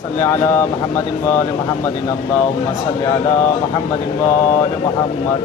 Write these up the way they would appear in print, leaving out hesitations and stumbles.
صلی علی محمد وآل محمد اللہم صلی علی محمد وآل محمد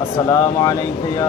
السلام علیک یا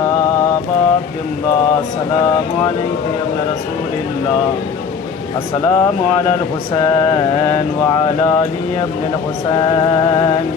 ابا عبداللہ السلام علیک یا ابن رسول اللہ السلام علی الحسین وعلی علی ابن الحسین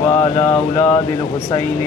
وعلی اولاد الحسین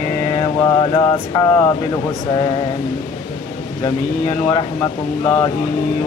وعلی اصحاب الحسین جمیعا ورحمۃ اللہ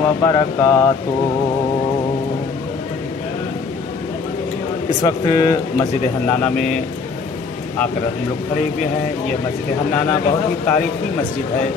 وبرکاتہ۔ اس وقت مسجد حنانہ میں آ کر ہم لوگ کھڑے ہوئے ہیں۔ یہ مسجد حنانہ بہت ہی تاریخی مسجد ہے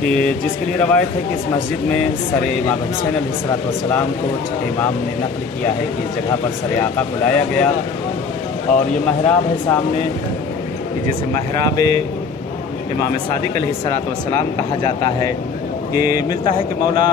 کہ جس کے لیے روایت ہے کہ اس مسجد میں سر امام حسین علیہ السلام کو امام نے نقل کیا ہے کہ اس جگہ پر سر آقا کو لایا گیا، اور یہ محراب ہے سامنے کہ جسے محراب امام صادق علیہ السلام کہا جاتا ہے۔ کہ ملتا ہے کہ مولا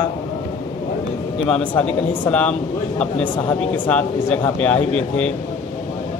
امام صادق علیہ السلام اپنے صحابی کے ساتھ اس جگہ پہ آئے ہوئے تھے۔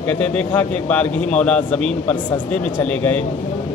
کہتے دیکھا کہ ایک بارگاہ مولا زمین پر سجدے میں چلے گئے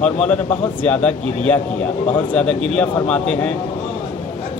اور مولا نے بہت زیادہ گریہ کیا، بہت زیادہ گریہ فرماتے ہیں۔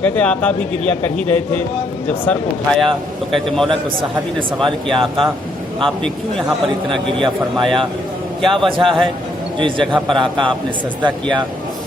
کہتے آقا بھی گریہ کر ہی رہے تھے، جب سر کو اٹھایا تو کہتے مولا کو صحابی نے سوال کیا، آقا آپ نے کیوں یہاں پر اتنا گریہ فرمایا، کیا وجہ ہے جو اس جگہ پر آقا آپ نے سجدہ کیا؟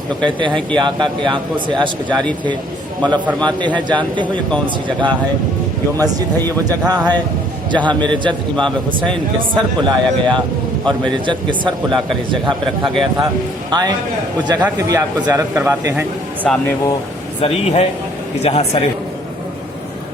تو کہتے ہیں کہ آقا کی آنکھوں سے اشک جاری تھے۔ مولا فرماتے ہیں جانتے ہو یہ کون سی جگہ ہے؟ یہ مسجد ہے، یہ وہ جگہ ہے جہاں میرے جد امام حسین کے سر کو لایا گیا اور میرے جد کے سر کو لا کر اس جگہ پہ رکھا گیا تھا۔ آئیں اس جگہ کی بھی آپ کو زیارت کرواتے ہیں۔ سامنے وہ زری ہے کہ جہاں سر،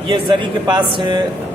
یہ زری کے پاس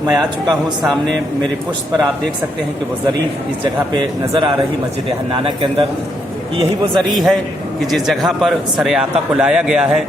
میں آ چکا ہوں۔ سامنے میری پشت پر آپ دیکھ سکتے ہیں کہ وہ زری اس جگہ پہ نظر آ رہی مسجد حنانہ کے اندر۔ یہی وہ زری ہے کہ جس جگہ پر سر آقا کو لایا گیا ہے۔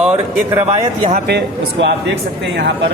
اور ایک روایت یہاں پہ اس کو آپ دیکھ سکتے ہیں، یہاں پر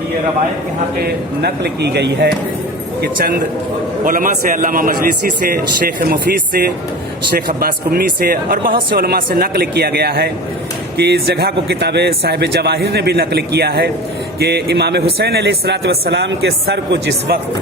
یہ روایت یہاں پہ نقل کی گئی ہے کہ چند علماء سے، علامہ مجلسی سے، شیخ مفید سے، شیخ عباس قمی سے اور بہت سے علماء سے نقل کیا گیا ہے کہ اس جگہ کو کتاب صاحب جواہر نے بھی نقل کیا ہے کہ امام حسین علیہ السلام کے سر کو جس وقت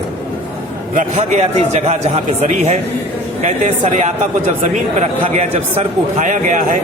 رکھا گیا تھا اس جگہ جہاں پہ زری ہے، کہتے ہیں سر آقا کو جب زمین پہ رکھا گیا، جب سر کو اٹھایا گیا ہے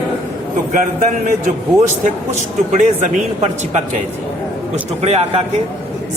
تو گردن میں جو گوشت تھے کچھ ٹکڑے زمین پر چپک گئے تھے، کچھ ٹکڑے آقا کے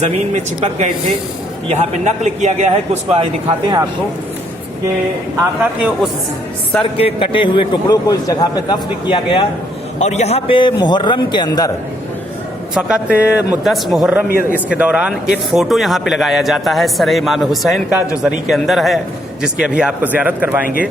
زمین میں چپک گئے تھے۔ یہاں پہ نقل کیا گیا ہے کہ اس کو آج دکھاتے ہیں آپ کو کہ آقا کے اس سر کے کٹے ہوئے ٹکڑوں کو اس جگہ پہ دفن کیا گیا۔ اور یہاں پہ محرم کے اندر فقط 10 محرم اس کے دوران ایک فوٹو یہاں پہ لگایا جاتا ہے سر امام حسین کا، جو زری کے اندر ہے، جس کی ابھی آپ کو زیارت کروائیں گے۔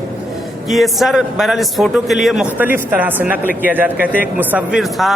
کہ یہ سر بہرحال اس فوٹو کے لیے مختلف طرح سے نقل کیا جاتا۔ کہتے ہیں ایک مصور تھا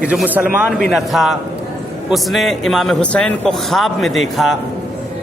کہ جو مسلمان بھی نہ تھا، اس نے امام حسین کو خواب میں دیکھا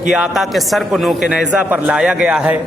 کہ آقا کے سر کو نوک نیزہ پر لایا گیا ہے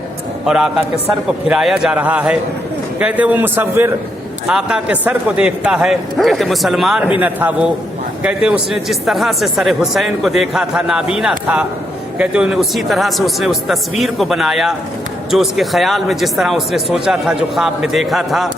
اور آقا کے سر کو پھرایا جا رہا ہے۔ کہتے وہ مصور آقا کے سر کو دیکھتا ہے، کہتے مسلمان بھی نہ تھا وہ، کہتے اس نے جس طرح سے سر حسین کو دیکھا تھا، نابینا تھا، کہتے اسی طرح سے اس نے اس تصویر کو بنایا جو اس کے خیال میں جس طرح اس نے سوچا تھا، جو خواب میں دیکھا تھا۔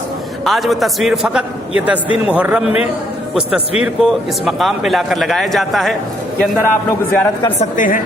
آج وہ تصویر فقط یہ 10 دن محرم میں اس تصویر کو اس مقام پہ لا کر لگایا جاتا ہے۔ یہ اندر آپ لوگ زیارت کر سکتے ہیں۔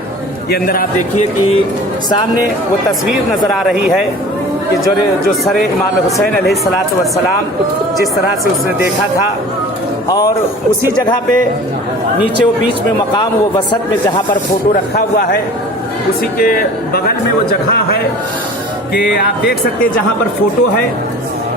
یہ اندر آپ دیکھیے کہ سامنے وہ تصویر نظر آ رہی ہے کہ جو سر امام حسین علیہ السلام جس طرح سے اس نے دیکھا تھا، اور اسی جگہ پہ نیچے وہ بیچ میں مقام، وہ وسط میں جہاں پر فوٹو رکھا ہوا ہے، اسی کے بغل میں وہ جگہ ہے کہ آپ دیکھ سکتے ہیں جہاں پر فوٹو ہے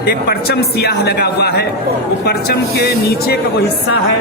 ایک پرچم سیاہ لگا ہوا ہے، وہ پرچم کے نیچے کا وہ حصہ ہے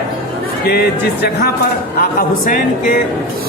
کہ جس جگہ پر آقا حسین کے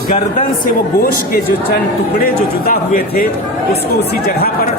گردن سے وہ گوشت کے جو چند ٹکڑے جو جدا ہوئے تھے، اس کو اسی جگہ پر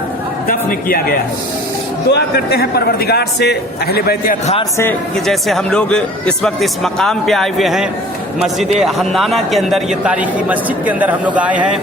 دفن کیا گیا ہے۔ دعا کرتے ہیں پروردگار سے، اہل بیت اطہار سے، کہ جیسے ہم لوگ اس وقت اس مقام پہ آئے ہوئے ہیں، مسجد حنانہ کے اندر، یہ تاریخی مسجد کے اندر ہم لوگ آئے ہیں،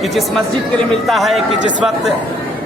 کہ جس مسجد کے لیے ملتا ہے کہ جس وقت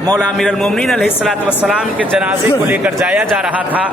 مولا امیر المومنین علیہ السلام کے جنازے کو لے کر جایا جا رہا تھا،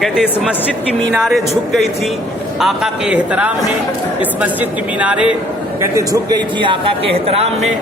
کہتے اس مسجد کی میناریں جھک گئی تھی آقا کے احترام میں، اس مسجد کی میناریں کہتے جھک گئی تھی آقا کے احترام میں،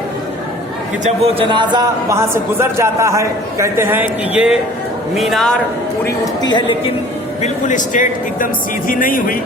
کہ جب وہ جنازہ وہاں سے گزر جاتا ہے، کہتے ہیں کہ یہ مینار پوری اٹھتی ہے لیکن بالکل اسٹریٹ ایک دم سیدھی نہیں ہوئی،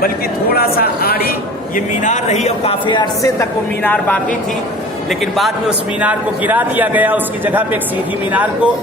بلکہ تھوڑا سا آڑی یہ مینار رہی، اور کافی عرصے تک وہ مینار باقی تھی، لیکن بعد میں اس مینار کو گرا دیا گیا، اس کی جگہ پہ ایک سیدھی مینار کو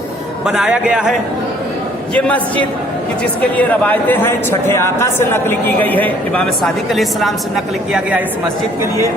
بنایا گیا ہے۔ یہ مسجد کہ جس کے لیے روایتیں ہیں چھٹے آقا سے نقل کی گئی ہے، امام صادق علیہ السلام سے نقل کیا گیا اس مسجد کے لیے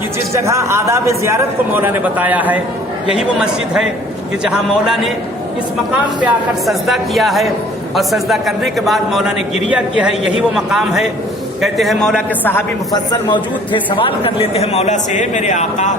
کہ جس جگہ آداب زیارت کو مولا نے بتایا ہے یہی وہ مسجد ہے کہ جہاں مولا نے اس مقام پہ آ کر سجدہ کیا ہے اور سجدہ کرنے کے بعد مولا نے گریہ کیا ہے، یہی وہ مقام ہے۔ کہتے ہیں مولا کے صحابی مفضل موجود تھے، سوال کر لیتے ہیں مولا سے، اے میرے آقا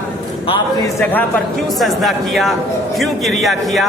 آپ نے اس جگہ پر کیوں سجدہ کیا، کیوں گریہ کیا؟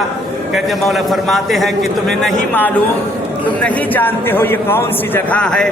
کہتے ہیں مولا فرماتے ہیں کہ تمہیں نہیں معلوم، تم نہیں جانتے ہو یہ کون سی جگہ ہے،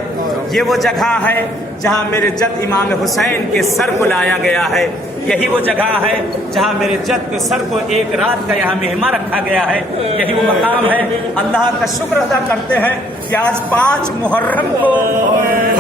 یہ وہ جگہ ہے جہاں میرے جد امام حسین کے سر کو لایا گیا ہے، یہی وہ جگہ ہے جہاں میرے جد کے سر کو ایک رات کا یہاں مہماں رکھا گیا ہے، یہی وہ مقام ہے۔ اللہ کا شکر ادا کرتے ہیں کہ آج 5 محرم کو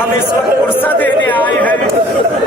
ہم اس وقت عرصہ دینے آئے ہیں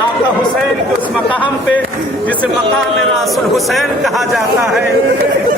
آقا حسین کے اس مقام پہ جسے مقام راس الحسین کہا جاتا ہے۔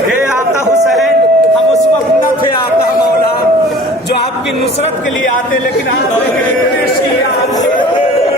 اے آقا حسین، ہم اس وقت نہ تھے آقا مولا جو آپ کی نصرت کے لیے آتے، لیکن آپ نے اتنے شیعہ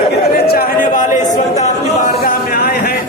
کتنے چاہنے والے اس وقت آپ کی بارگاہ میں آئے ہیں،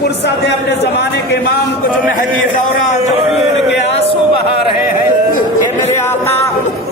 پرسہ دے اپنے زمانے کے امام کو جو مہدی دورہ جو ان کے آنسو بہا رہے ہیں۔ اے میرے آقا،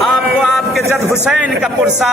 آپ کو آپ کے جد حسین کا پرسہ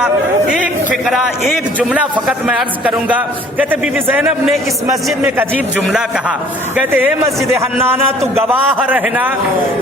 ایک فقرہ، ایک جملہ فقط میں عرض کروں گا۔ کہتے بی بی زینب نے اس مسجد میں ایک عجیب جملہ کہا، کہتے اے مسجد حنانہ تو گواہ رہنا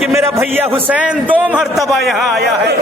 کہ میرا بھیا حسین 2 مرتبہ یہاں آیا ہے۔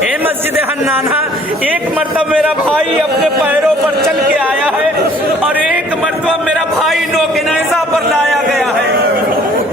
اے مسجد حنانہ، ایک مرتبہ میرا بھائی اپنے پیروں پر چل کے آیا ہے اور ایک مرتبہ میرا بھائی نوک نیزہ پر لایا گیا ہے۔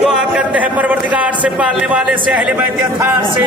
دعا کرتے ہیں پروردگار سے، پالنے والے سے، اہل بیت اطہار سے،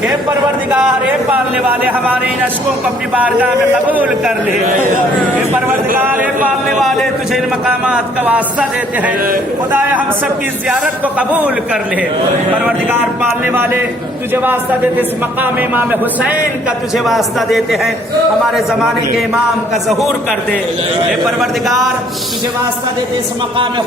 اے پروردگار، اے پالنے والے، ہمارے ان اشکوں کو اپنی بارگاہ میں قبول کر لے۔ اے پروردگار، اے پالنے والے، تجھے ان مقامات کا واسطہ دیتے ہیں، خدایا ہم سب کی زیارت کو قبول کر لے۔ پروردگار پالنے والے، تجھے واسطہ دیتے اس مقام امام حسین کا، تجھے واسطہ دیتے ہیں ہمارے زمانے کے امام کا ظہور کر دے۔ اے پروردگار، تجھے واسطہ دیتے اس مقام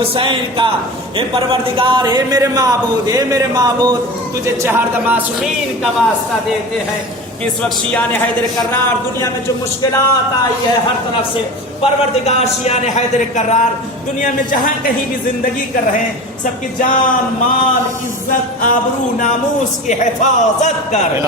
حسین کا، اے پروردگار، اے میرے معبود، اے میرے معبود، تجھے چہارد معصومین کا واسطہ دیتے ہیں کہ اس وقت شیعان حیدر کرار دنیا میں جو مشکلات آئی ہے ہر طرف سے، پروردگار شیعان حیدر کرار دنیا میں جہاں کہیں بھی زندگی کر رہے ہیں سب کی جان، مال، عزت، آبرو، ناموس کی حفاظت کر۔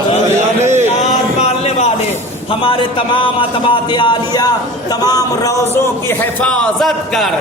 پالنے والے، ہمارے تمام اتباعت عالیہ، تمام روضوں کی حفاظت کر۔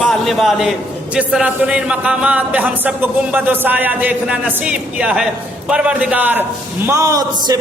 پالنے والے، جس طرح تو نے ان مقامات پہ ہم سب کو گنبد و سایہ دیکھنا نصیب کیا ہے، پروردگار موت سے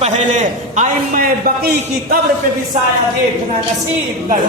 پہلے ائمہ بقی کی قبر پہ بھی سایہ دیکھنا نصیب کر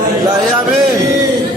دے۔